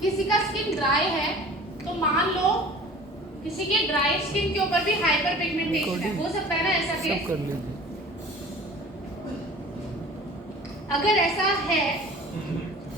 किसी का skin dry है तो मान लो किसी के ड्राई स्किन के ऊपर भी हाइपर पिगमेंटेशन है, हो सकता है ना ऐसा केस? अगर ऐसा है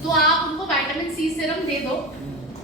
तो आप उनको विटामिन सी सीरम दे दो,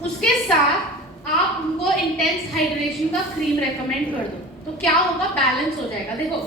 उसके साथ आप उनको इंटेंस हाइड्रेशन का क्रीम रेकमेंड कर दो, तो क्या होगा, बैलेंस हो जाएगा। देखो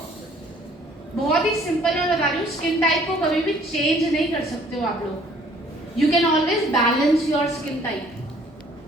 बहुत ही सिंपल मैं बता रही हूँ, स्किन टाइप को कभी भी चेंज नहीं कर सकते हो आप लोग, you can always balance your skin type,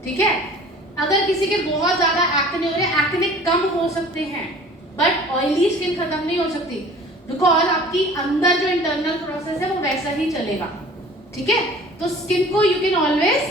ठीक है। अगर किसी के बहुत ज्यादा एक्ने हो रहे हैं, एक्ने कम हो सकते हैं बट ऑयली स्किन खत्म नहीं हो सकती, बिकॉज आपकी अंदर जो इंटरनल प्रोसेस है वो वैसा ही चलेगा, ठीक है। तो स्किन को यू कैन ऑलवेज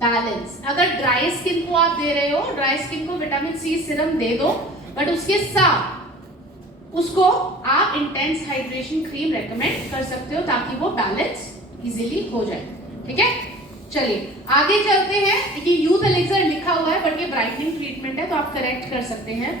बैलेंस। अगर ड्राई स्किन को आप दे रहे हो, ड्राई स्किन को विटामिन सी सीरम दे दो, बट उसके साथ उसको आप इंटेंस हाइड्रेशन क्रीम रेकमेंड कर सकते हो ताकि वो बैलेंस इजीली हो जाए, ठीक है। चलिए आगे चलते हैं। ये यूथ एलिक्सर लिखा हुआ है बट ये ब्राइटनिंग ट्रीटमेंट है तो आप करेक्ट कर सकते हैं।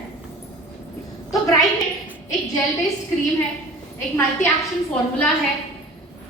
तो ब्राइटनिंग एक जेल बेस्ड क्रीम है, एक मल्टी एक्शन फॉर्मूला है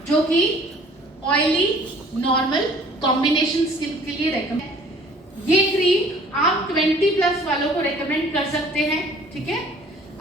जो कि ऑयली नॉर्मल कॉम्बिनेशन स्किन के लिए रेकमेंड। ये क्रीम आप 20+ वालों को रेकमेंड कर सकते हैं, ठीक है।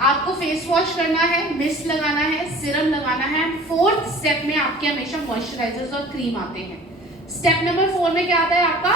आपको फेस वॉश करना है, मिस्ट लगाना है, सीरम लगाना है। 4th स्टेप में आपके हमेशा मॉइस्चराइजर्स और क्रीम आते हैं। स्टेप नंबर 4 में क्या आता है आपका,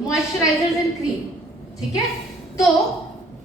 मॉइस्चराइजर्स एंड क्रीम, ठीक है। तो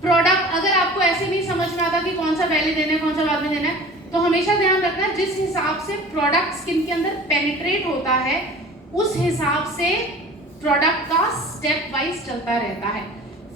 प्रोडक्ट अगर आपको ऐसे नहीं समझ में आता कि कौन सा पहले देना है कौन सा बाद में देना है, तो हमेशा ध्यान रखना जिस हिसाब से प्रोडक्ट स्किन के अंदर पेनिट्रेट होता है उस हिसाब से प्रोडक्ट का स्टेप वाइज चलता रहता है।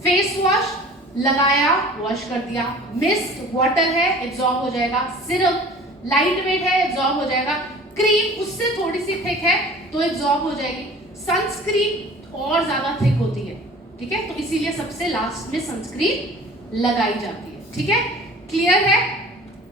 फेस वॉश लगाया, वॉश कर दिया, मिस्ट वाटर है एब्जॉर्ब हो जाएगा, सिरम लाइट वेट है एब्जॉर्ब हो जाएगा, क्रीम उससे थोड़ी सी थिक है तो एब्जॉर्ब हो जाएगी, सनस्क्रीन और ज्यादा थिक होती है, ठीक है। तो इसीलिए सबसे लास्ट में सनस्क्रीन लगाई जाती है, ठीक है। क्लियर है?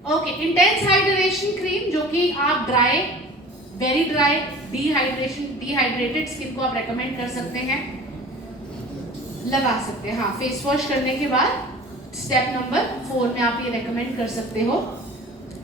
ओके। इंटेंस हाइड्रेशन क्रीम जो कि आप dry, very dry, dehydrated skin को आप रेकमेंड कर सकते हैं, लगा सकते हैं। हाँ, फेस वॉश करने के बाद स्टेप नंबर 4 में आप ये रेकमेंड कर सकते हो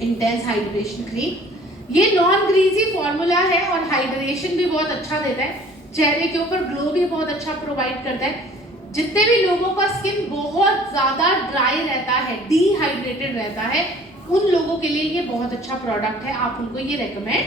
इंटेंस हाइड्रेशन क्रीम। ये नॉन ग्रीजी फॉर्मूला है और हाइड्रेशन भी बहुत अच्छा देता है, चेहरे के ऊपर ग्लो भी बहुत अच्छा प्रोवाइड करता है। जितने भी लोगों का स्किन बहुत ज्यादा ड्राई रहता है, डिहाइड्रेटेड रहता है, उन लोगों के लिए ये बहुत अच्छा प्रोडक्ट है, आप उनको ये रेकमेंड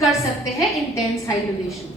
कर सकते हैं इंटेंस हाइड्रेशन।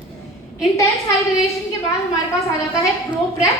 इंटेंस हाइड्रेशन के बाद हमारे पास आ जाता है प्रो, प्रेप,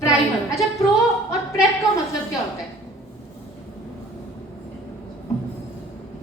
प्राइमर। अच्छा, प्रो और प्रेप का मतलब क्या होता है?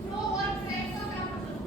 प्रो और प्रेप का क्या मतलब?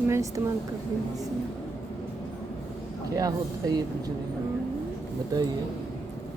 मैं इस्तेमाल कर रही हूँ। क्या होता है ये मुझे बताइए।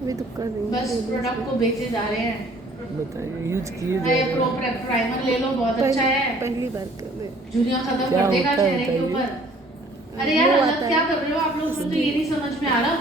अभी तो कर रही हूँ, बस प्रोडक्ट को बेचे जा रहे हैं। बताइए, यूज किए जा ये रहे प्रो हैं। प्रेप प्राइमर ले लो, बहुत अच्छा है, पहली बार कर रहे। झुर्रियां खत्म क्या कर देगा होता है चेहरे के बताइए? ऊपर। अरे यार, वो अलग आता क्या है। कर रहे हो आप लोग, मुझे तो ये नहीं समझ में आ रहा।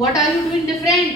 What are you doing different?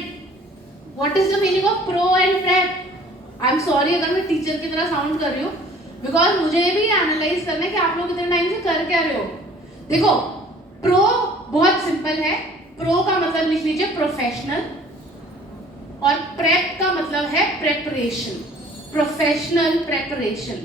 What is the meaning of pro and prep? I'm sorry अगर मैं टीचर की तरह साउंड कर रही हूँ, बिकॉज मुझे भी एनालाइज करना है कि आप लोग कितने टाइम से कर क्या रहे हो। देखो, प्रो बहुत सिंपल है, प्रो का मतलब लिख लीजिए प्रोफेशनल, और प्रेप का मतलब है प्रेपरेशन, प्रोफेशनल प्रेपरेशन,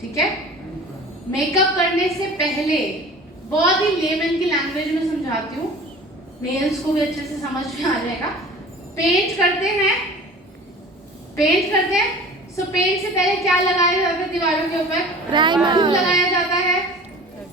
ठीक है। मेकअप करने से पहले बहुत ही लेमन की लैंग्वेज में समझाती हूँ, मेल्स को भी अच्छे से समझ में आ जाएगा। पेंट करते हैं, सो पेंट से पहले क्या लगाया जाता है दीवारों के ऊपर? प्राइमर लगाया जाता है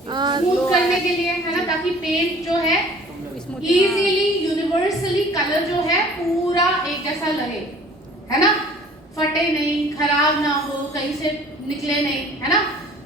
स्मूथ करने के लिए, है ना, ताकि पेंट जो है इजीली यूनिवर्सली कलर जो है पूरा एक जैसा लगे, है ना, फटे नहीं, खराब ना हो, कहीं से निकले नहीं, है ना।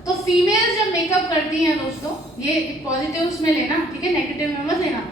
तो फीमेल्स जब मेकअप करती हैं दोस्तों, ये पॉजिटिव्स में लेना, ठीक है, नेगेटिव में मत लेना।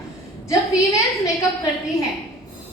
जब फीमेल्स मेकअप करती हैं,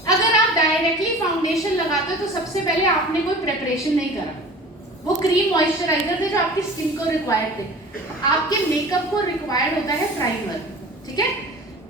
अगर आप डायरेक्टली फाउंडेशन लगाते हो तो सबसे पहले आपने कोई प्रिपरेशन नहीं करा, वो क्रीम मॉइस्चराइजर थे जो आपकी स्किन को रिक्वायर्ड थे। आपके मेकअप को रिक्वायर्ड होता है प्राइमर, ठीक है।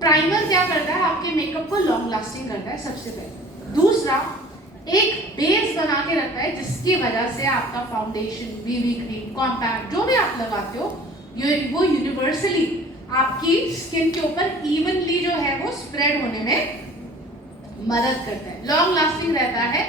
प्राइमर क्या करता है, आपके मेकअप को लॉन्ग लास्टिंग करता है सबसे पहले। दूसरा, एक बेस बना के रखता है जिसकी वजह से आपका फाउंडेशन, बीबी क्रीम, कॉम्पैक्ट जो भी आप लगाते हो वो यूनिवर्सली आपकी स्किन के ऊपर इवनली जो है वो स्प्रेड होने में मदद करता है, लॉन्ग लास्टिंग रहता है।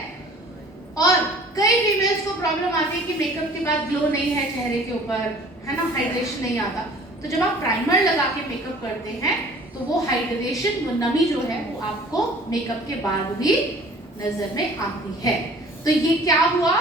और कई फीमेल्स को प्रॉब्लम आती है कि मेकअप के बाद ग्लो नहीं है चेहरे के ऊपर, है ना, हाइड्रेशन नहीं आता, तो जब आप प्राइमर लगा के मेकअप करते हैं तो वो हाइड्रेशन, वो नमी जो है वो आपको मेकअप के बाद भी नजर में आती है। तो ये क्या हुआ?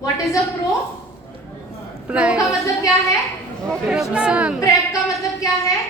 What is a pro? Pro का मतलब क्या है? प्रोडक्शन प्रेप का मतलब क्या है?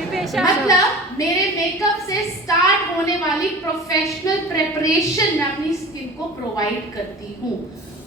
मतलब मेरे मेकअप से स्टार्ट होने वाली प्रोफेशनल प्रेपरेशन मैं अपनी स्किन को प्रोवाइड करती हूँ।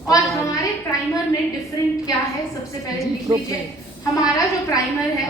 और हमारे प्राइमर में डिफरेंट क्या है, सबसे पहले लिख लीजिए। हमारा जो प्राइमर है,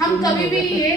हम कभी भी ये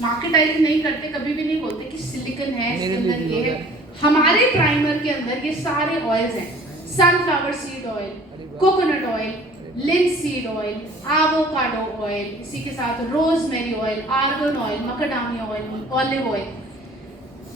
मार्केटाइज नहीं करते, कभी भी नहीं बोलते कि सिलिकॉन है इसके अंदर, ये है। हमारे प्राइमर के अंदर ये सारे ऑयल्स हैं, sunflower seed oil, coconut oil, linseed oil, avocado oil, इसी के साथ rosemary oil, argan oil, macadamia oil, olive oil.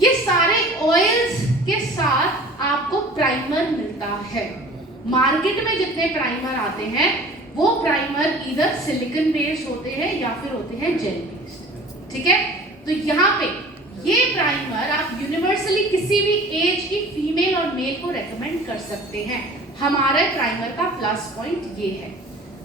ये सारे ऑयल्स के साथ आपको प्राइमर मिलता है। मार्केट में जितने प्राइमर आते हैं वो प्राइमर इधर सिलिकॉन बेस्ड होते हैं या फिर होते हैं जेल बेस्ड, ठीक है। तो यहाँ पे ये प्राइमर आप यूनिवर्सली किसी भी एज की फीमेल और मेल को रेकमेंड कर सकते हैं। हमारे प्राइमर का प्लस पॉइंट ये है,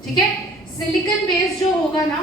ठीक है। सिलिकॉन बेस्ड जो होगा ना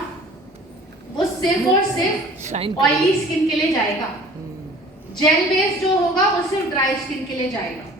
वो सिर्फ और सिर्फ ऑयली स्किन के लिए जाएगा। जेल बेस्ड जो होगा वो सिर्फ ड्राई स्किन के लिए जाएगा।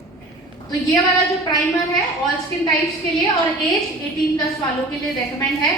तो ये वाला जो प्राइमर है ऑल स्किन टाइप्स के लिए और एज 18+ वालों के लिए रेकमेंड है,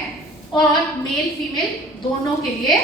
और मेल फीमेल दोनों के लिए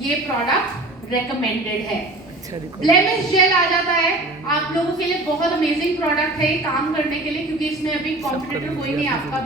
ये प्रोडक्ट रेकमेंडेड है। ब्लेमिश जेल आ जाता है आप लोगों के लिए, बहुत अमेजिंग प्रोडक्ट है ये काम करने के लिए, क्योंकि इसमें अभी कॉम्पिटिटर कोई नहीं आपका